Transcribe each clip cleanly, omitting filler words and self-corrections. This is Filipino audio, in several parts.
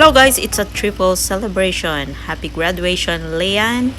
Hello guys, it's a triple celebration. Happy graduation, Leanne.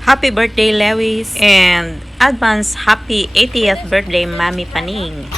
Happy birthday, Lewis. And advance happy 80th birthday, Mami Paning.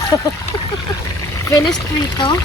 Finish prito.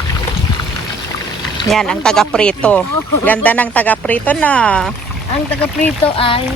Yan, ang taga-prito. Ganda ng taga-prito na. Ang taga-prito ay...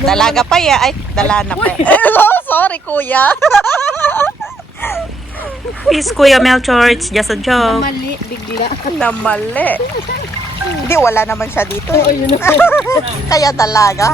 Dalaga pa ya. Ay, dala na pa. Oh, sorry, kuya. Peace, Kuya Melchor. It's just a joke. Mali, bigla. Namali. Hindi, wala naman siya dito. Oo, yun ako. Kaya dalaga.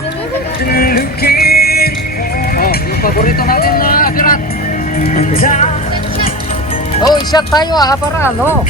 Oh, yung paborito natin na akirat. Oh, i-shot tayo para ano.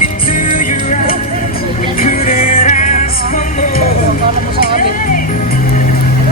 Akala mo sa amin.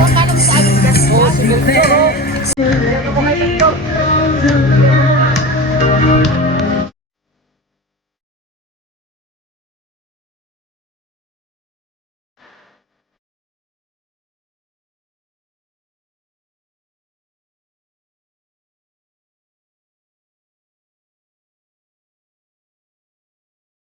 Akala mo sa amin. Oh, siguro.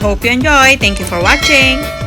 Hope you enjoy. Thank you for watching.